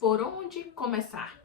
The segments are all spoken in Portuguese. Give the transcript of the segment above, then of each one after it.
por onde começar?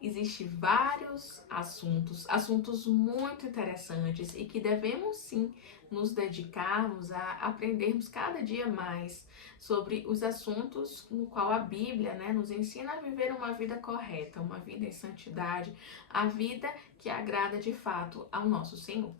Existem vários assuntos muito interessantes e que devemos sim nos dedicarmos a aprendermos cada dia mais sobre os assuntos no qual a Bíblia, nos ensina a viver uma vida correta, uma vida em santidade, a vida que agrada de fato ao nosso Senhor.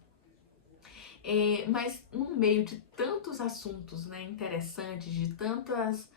Mas no meio de tantos assuntos, interessantes, de tantas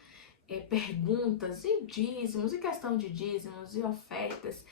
perguntas e dízimos, e questão de dízimos e ofertas,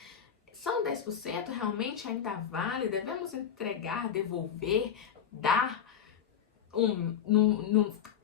são 10% realmente ainda vale? Devemos entregar, devolver, dar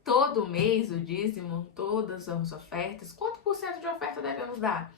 todo mês o dízimo, todas as ofertas? Quanto por cento de oferta devemos dar?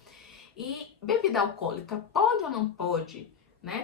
E bebida alcoólica pode ou não pode,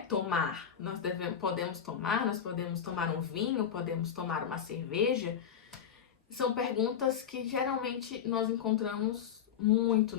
tomar? Podemos tomar, nós podemos tomar um vinho, podemos tomar uma cerveja? São perguntas que geralmente nós encontramos muito,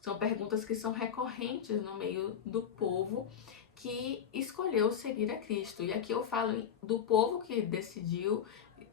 São perguntas que são recorrentes no meio do povo que escolheu seguir a Cristo. E aqui eu falo do povo que decidiu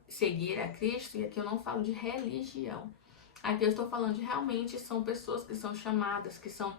seguir a Cristo, e aqui eu não falo de religião. Aqui eu estou falando de realmente são pessoas que são chamadas, que são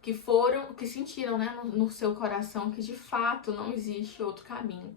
que sentiram, no seu coração que de fato não existe outro caminho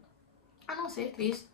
a não ser Cristo.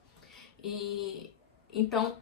E então,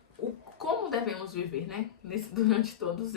como devemos viver, durante todos,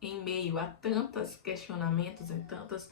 em meio a tantos questionamentos, em tantos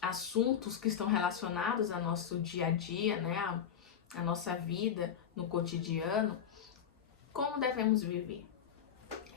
assuntos que estão relacionados ao nosso dia a dia, a nossa vida no cotidiano, como devemos viver?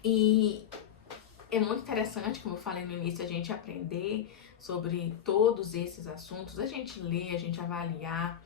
E é muito interessante, como eu falei no início, a gente aprender sobre todos esses assuntos, a gente ler, a gente avaliar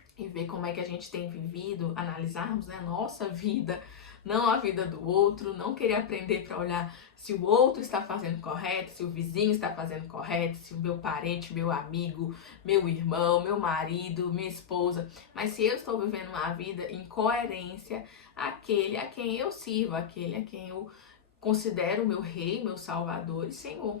e ver como é que a gente tem vivido, analisarmos a nossa vida, não a vida do outro, não querer aprender para olhar se o outro está fazendo correto, se o vizinho está fazendo correto, se o meu parente, meu amigo, meu irmão, meu marido, minha esposa, mas se eu estou vivendo uma vida em coerência àquele a quem eu sirvo, aquele a quem eu considero meu rei, meu salvador e Senhor.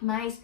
Mas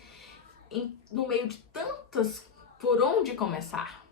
no meio de tantas, por onde começar?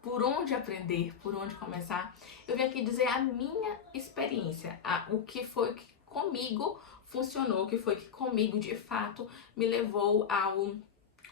Por onde aprender, por onde começar? Eu vim aqui dizer a minha experiência, o que foi que comigo funcionou, o que foi que comigo de fato me levou a um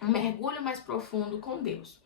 mergulho mais profundo com Deus.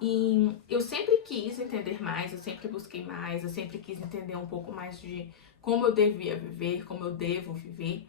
E eu sempre quis entender mais, eu sempre busquei mais, eu sempre quis entender um pouco mais de como eu devia viver, como eu devo viver.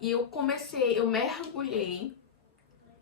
E eu mergulhei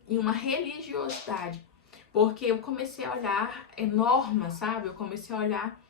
em uma religiosidade, porque eu comecei a olhar normas, sabe? Eu comecei a olhar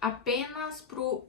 apenas pro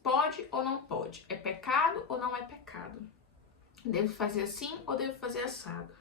pode ou não pode, é pecado ou não é pecado, devo fazer assim ou devo fazer assado.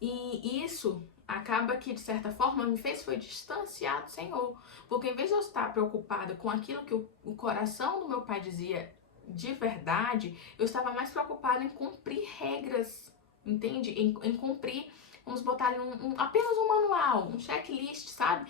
E isso acaba que, de certa forma, me fez foi distanciar do Senhor, porque em vez de eu estar preocupada com aquilo que o coração do meu pai dizia de verdade, eu estava mais preocupada em cumprir regras, entende? Em cumprir, vamos botar ali apenas um manual, um checklist, sabe?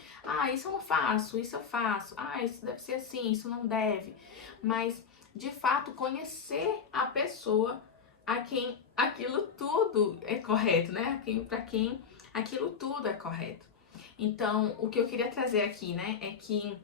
Isso eu não faço, isso eu faço. Isso deve ser assim, isso não deve. Mas, de fato, conhecer a pessoa a quem aquilo tudo é correto, Para quem aquilo tudo é correto. Então, o que eu queria trazer aqui, é que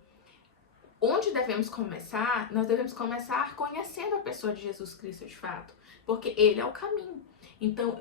onde devemos começar? Nós devemos começar conhecendo a pessoa de Jesus Cristo de fato, porque Ele é o caminho. Então,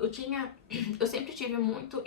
eu sempre tive muito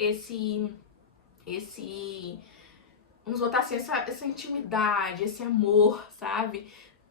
vamos botar assim, essa intimidade, esse amor, sabe?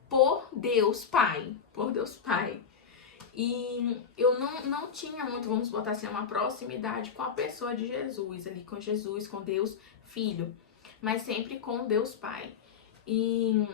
Por Deus Pai. E eu não tinha muito, vamos botar assim, uma proximidade com a pessoa de Jesus, ali com Jesus, com Deus Filho, mas sempre com Deus Pai. E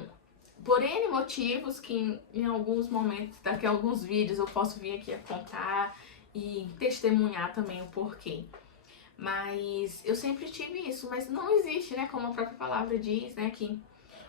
por N motivos que em alguns momentos, daqui a alguns vídeos eu posso vir aqui a contar e testemunhar também o porquê. Mas eu sempre tive isso, mas não existe, como a própria palavra diz, que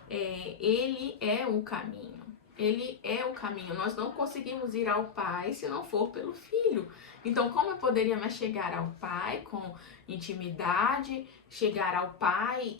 Ele é o caminho. Ele é o caminho. Nós não conseguimos ir ao Pai se não for pelo Filho. Então, como eu poderia me chegar ao Pai com intimidade, chegar ao Pai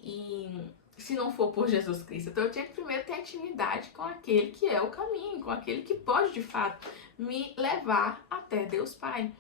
se não for por Jesus Cristo? Então, eu tinha que primeiro ter intimidade com aquele que é o caminho, com aquele que pode, de fato, me levar até Deus Pai.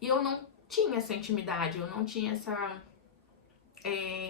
E eu não tinha essa intimidade, eu não tinha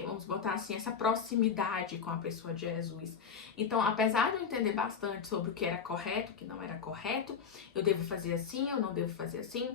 vamos botar assim, essa proximidade com a pessoa de Jesus. Então, apesar de eu entender bastante sobre o que era correto, o que não era correto, eu devo fazer assim, eu não devo fazer assim,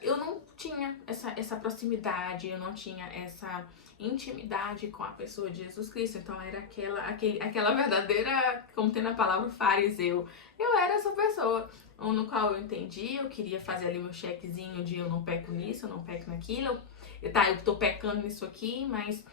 eu não tinha essa proximidade, eu não tinha essa intimidade com a pessoa de Jesus Cristo. Então era aquela verdadeira, como tem na palavra, fariseu. Eu era essa pessoa no qual eu entendi, eu queria fazer ali meu chequezinho de eu não peco nisso, eu não peco naquilo. Eu tô pecando nisso aqui, mas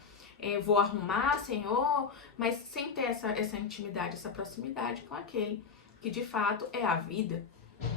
vou arrumar, Senhor, mas sem ter essa intimidade, essa proximidade com aquele que de fato é a vida.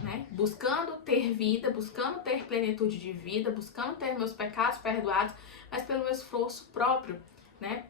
Né? Buscando ter vida, buscando ter plenitude de vida, buscando ter meus pecados perdoados, mas pelo meu esforço próprio, né?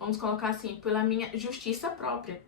Vamos colocar assim, pela minha justiça própria.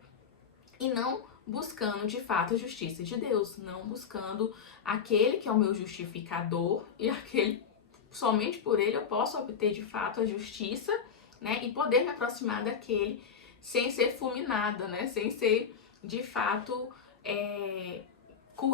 E não buscando de fato a justiça de Deus, não buscando aquele que é o meu justificador e aquele, somente por ele eu posso obter de fato a justiça, né? E poder me aproximar daquele sem ser fulminada, né? Sem ser de fato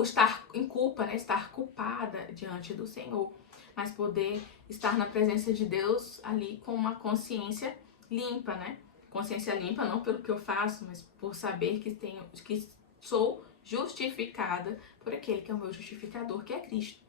estar em culpa, né? Estar culpada diante do Senhor, mas poder estar na presença de Deus ali com uma consciência limpa, né? Consciência limpa não pelo que eu faço, mas por saber que sou justificada por aquele que é o meu justificador, que é Cristo.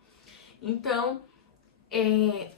Então,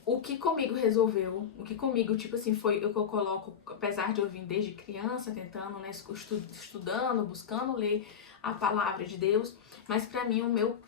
o que comigo resolveu, o que comigo, tipo assim, foi o que eu coloco, apesar de eu vir desde criança, tentando, né, estudando, buscando ler a palavra de Deus, mas pra mim o meu,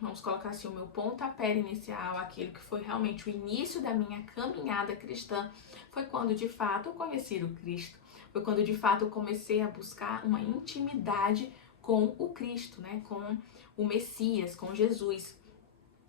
vamos colocar assim, o meu pontapé inicial, aquilo que foi realmente o início da minha caminhada cristã, foi quando de fato eu conheci o Cristo, foi quando de fato eu comecei a buscar uma intimidade com o Cristo, né, com o Messias, com Jesus.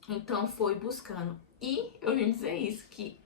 Então foi buscando. E eu vim dizer isso, que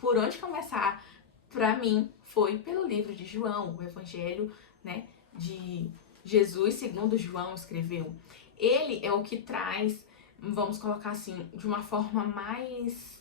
por onde começar, pra mim, foi pelo livro de João, o Evangelho, né, de Jesus segundo João escreveu. Ele é o que traz, vamos colocar assim, de uma forma mais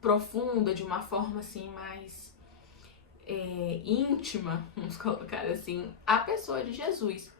profunda, de uma forma assim mais íntima, vamos colocar assim, a pessoa de Jesus.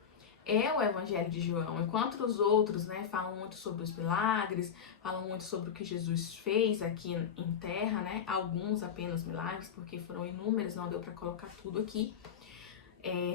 É o Evangelho de João, enquanto os outros, né, falam muito sobre os milagres, falam muito sobre o que Jesus fez aqui em terra, né, alguns apenas milagres, porque foram inúmeros, não deu para colocar tudo aqui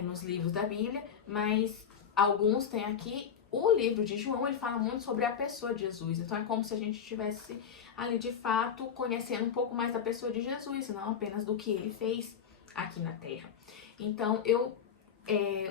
nos livros da Bíblia, mas alguns tem aqui. O livro de João, ele fala muito sobre a pessoa de Jesus, então é como se a gente estivesse ali de fato conhecendo um pouco mais da pessoa de Jesus, não apenas do que ele fez aqui na terra. Então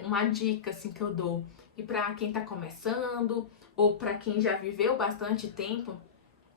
uma dica assim que eu dou, e para quem tá começando ou para quem já viveu bastante tempo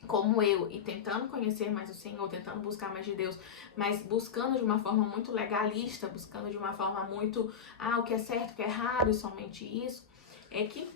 como eu e tentando conhecer mais o Senhor, tentando buscar mais de Deus, mas buscando de uma forma muito legalista, buscando de uma forma muito o que é certo, o que é errado e somente isso, é que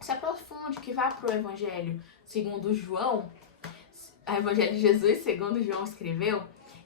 se aprofunde, que vá pro Evangelho segundo João, o Evangelho de Jesus segundo João escreveu,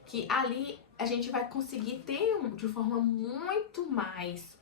que ali a gente vai conseguir ter de forma muito mais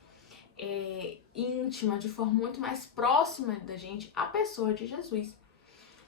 íntima, de forma muito mais próxima da gente, a pessoa de Jesus.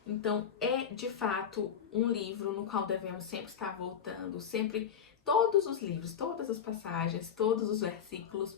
Então, é de fato um livro no qual devemos sempre estar voltando, sempre, todos os livros, todas as passagens, todos os versículos,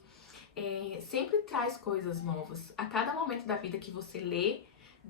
sempre traz coisas novas. A cada momento da vida que você lê,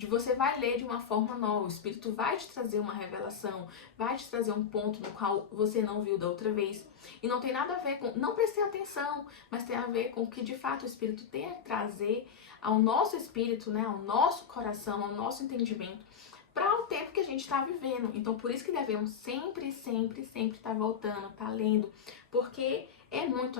você vai ler de uma forma nova, o Espírito vai te trazer uma revelação, vai te trazer um ponto no qual você não viu da outra vez. E não tem nada a ver com, não prestei atenção, mas tem a ver com o que de fato o Espírito tem a trazer ao nosso espírito, né, ao nosso coração, ao nosso entendimento, para o tempo que a gente está vivendo. Então, por isso que devemos sempre, sempre, sempre estar voltando, estar lendo, porque é muito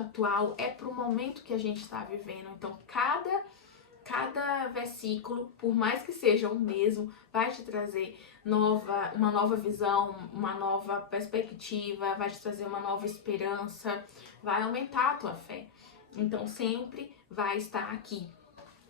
atual, é para o momento que a gente está vivendo. Então, cada versículo, por mais que seja o mesmo, vai te trazer uma nova visão, uma nova perspectiva, vai te trazer uma nova esperança, vai aumentar a tua fé. Então, sempre vai estar aqui.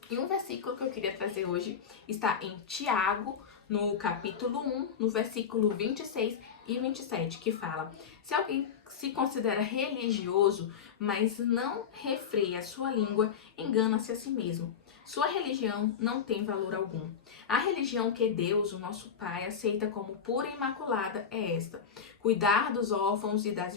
E um versículo que eu queria trazer hoje está em Tiago, no capítulo 1, no versículo 26 e 27, que fala: se alguém se considera religioso, mas não refreia a sua língua, engana-se a si mesmo. Sua religião não tem valor algum. A religião que Deus, o nosso Pai, aceita como pura e imaculada é esta: cuidar dos órfãos e das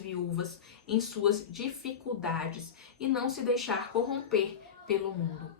viúvas em suas dificuldades e não se deixar corromper pelo mundo.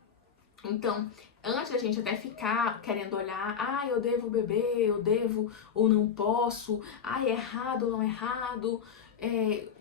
Então, antes da gente até ficar querendo olhar, eu devo beber, eu devo ou não posso, é errado ou não é errado,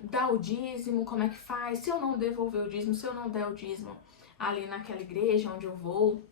dar o dízimo, como é que faz, se eu não devolver o dízimo, se eu não der o dízimo ali naquela igreja onde eu vou,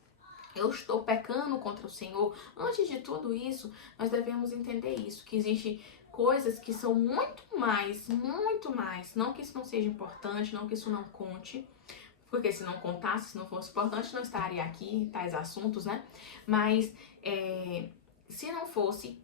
eu estou pecando contra o Senhor. Antes de tudo isso, nós devemos entender isso, que existe coisas que são muito mais, não que isso não seja importante, não que isso não conte, porque se não contasse, se não fosse importante, não estaria aqui tais assuntos, né? Mas se não fosse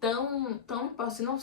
tão se não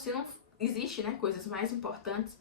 existe, né, coisas mais importantes,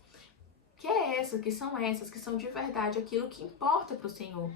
que são de verdade aquilo que importa para o Senhor.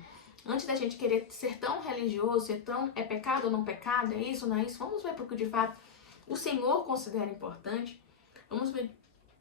Antes da gente querer ser tão religioso, ser tão é pecado ou não pecado, é isso ou não é isso, vamos ver porque de fato o Senhor considera importante. Vamos ver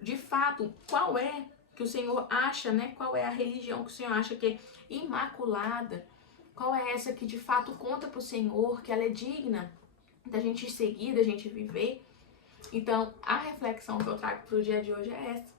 de fato qual é que o Senhor acha, né? Qual é a religião que o Senhor acha que é imaculada? Qual é essa que de fato conta para o Senhor, que ela é digna da gente seguir, da gente viver? Então, a reflexão que eu trago para o dia de hoje é essa,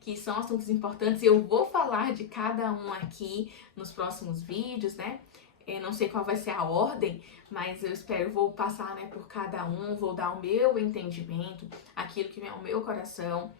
que são assuntos importantes. Eu vou falar de cada um aqui nos próximos vídeos, né? Eu não sei qual vai ser a ordem, mas eu espero, vou passar, né, por cada um, vou dar o meu entendimento, aquilo que vem ao meu coração,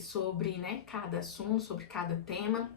sobre, né, cada assunto, sobre cada tema.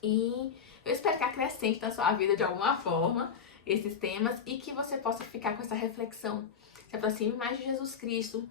E eu espero que acrescente na sua vida de alguma forma esses temas e que você possa ficar com essa reflexão. Se aproxime mais de Jesus Cristo.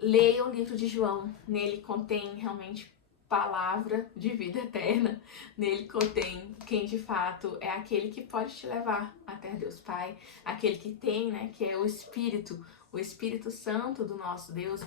Leia o livro de João. Nele contém realmente palavra de vida eterna. Nele contém quem de fato é aquele que pode te levar até Deus Pai. Aquele que tem, né, que é o Espírito Santo do nosso Deus.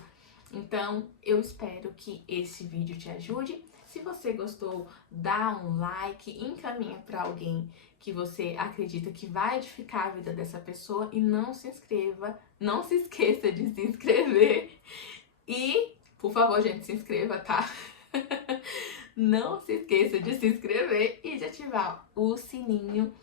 Então, eu espero que esse vídeo te ajude. Se você gostou, dá um like, encaminha para alguém que você acredita que vai edificar a vida dessa pessoa e não se esqueça de se inscrever. E, por favor, gente, se inscreva, tá? Não se esqueça de se inscrever e de ativar o sininho.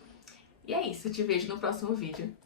E é isso, te vejo no próximo vídeo.